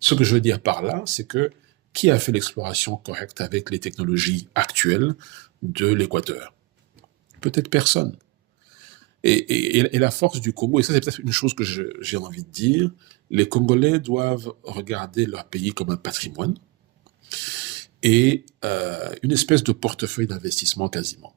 Ce que je veux dire par là, c'est que qui a fait l'exploration correcte avec les technologies actuelles de l'Équateur? Peut-être personne. Et la force du Congo, et ça c'est peut-être une chose que j'ai envie de dire, les Congolais doivent regarder leur pays comme un patrimoine et une espèce de portefeuille d'investissement quasiment,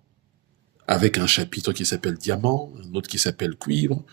avec un chapitre qui s'appelle diamant, un autre qui s'appelle cuivre.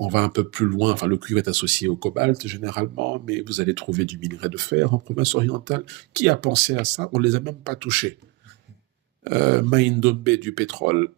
On va un peu plus loin, enfin le cuivre est associé au cobalt généralement, mais vous allez trouver du minerai de fer en province orientale. Qui a pensé à ça? On ne les a même pas touchés. Maïndombe du pétrole,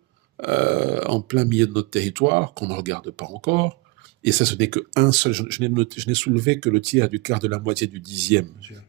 en plein milieu de notre territoire, qu'on ne regarde pas encore. Et ça, ce n'est qu'un seul. Je n'ai soulevé que le tiers du quart de la moitié du dixième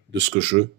de ce que je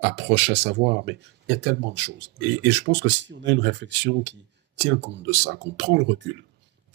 approche à savoir. Mais il y a tellement de choses. Et je pense que si on a une réflexion qui tient compte de ça, qu'on prend le recul,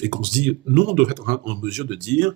et qu'on se dit, nous, on devrait être en mesure de dire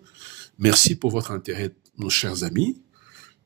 merci pour votre intérêt, nos chers amis.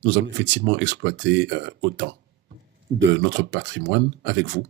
Nous allons effectivement exploiter autant de notre patrimoine avec vous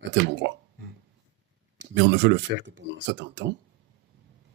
à tel endroit. Mais on ne veut le faire que pendant un certain temps,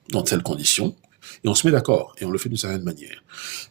dans telles conditions, et on se met d'accord, et on le fait d'une certaine manière.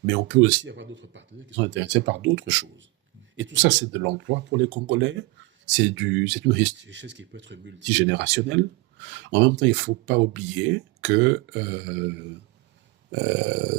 Mais on peut aussi avoir d'autres partenaires qui sont intéressés par d'autres choses. Et tout ça, c'est de l'emploi pour les Congolais, c'est une richesse qui peut être multigénérationnelle. En même temps, il ne faut pas oublier que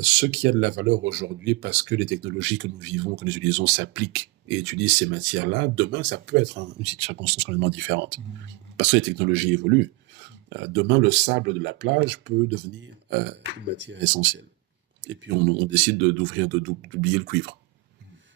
ce qui a de la valeur aujourd'hui, parce que les technologies que nous vivons, que nous utilisons, s'appliquent et utilisent ces matières-là, demain, ça peut être une circonstance complètement différente. Parce que les technologies évoluent. Demain, le sable de la plage peut devenir une matière essentielle. Et puis, on décide d'oublier le cuivre.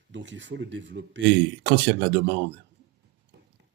Donc, il faut le développer. Quand il y a de la demande,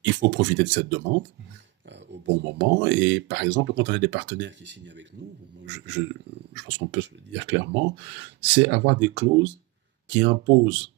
il faut profiter de cette demande au bon moment. Et par exemple, quand on a des partenaires qui signent avec nous, je pense qu'on peut se le dire clairement, c'est avoir des clauses qui imposent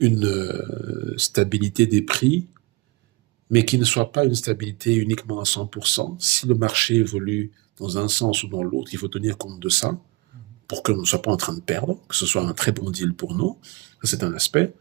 une stabilité des prix, mais qui ne soit pas une stabilité uniquement à 100%. Si le marché évolue dans un sens ou dans l'autre, il faut tenir compte de ça pour que nous ne soyons pas en train de perdre, que ce soit un très bon deal pour nous. Ça, c'est un aspect.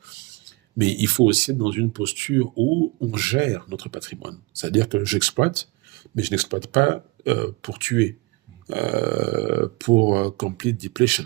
Mais il faut aussi être dans une posture où on gère notre patrimoine. C'est-à-dire que j'exploite, mais je n'exploite pas pour tuer, pour complete depletion.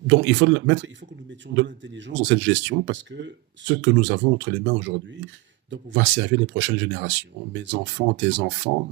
Donc il faut que nous mettions de l'intelligence dans cette gestion, parce que ce que nous avons entre les mains aujourd'hui doit pouvoir servir les prochaines générations. Mes enfants, tes enfants,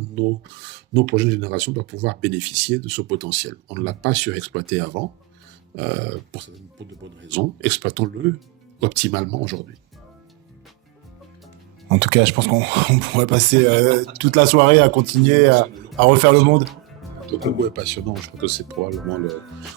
nos prochaines générations doivent pouvoir bénéficier de ce potentiel. On ne l'a pas surexploité avant, pour de bonnes raisons. Exploitons-le optimalement aujourd'hui. En tout cas, je pense qu'on pourrait passer toute la soirée à continuer à refaire le monde. Le Congo est passionnant. Je crois que c'est probablement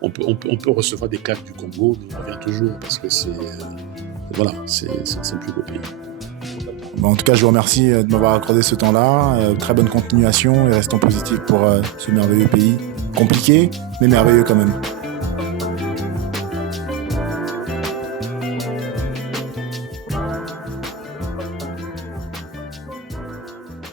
on peut recevoir des claques du Congo, mais on revient toujours parce que c'est le plus beau pays. Bon, en tout cas, je vous remercie de m'avoir accordé ce temps-là. Très bonne continuation et restons positifs pour ce merveilleux pays. Compliqué, mais merveilleux quand même.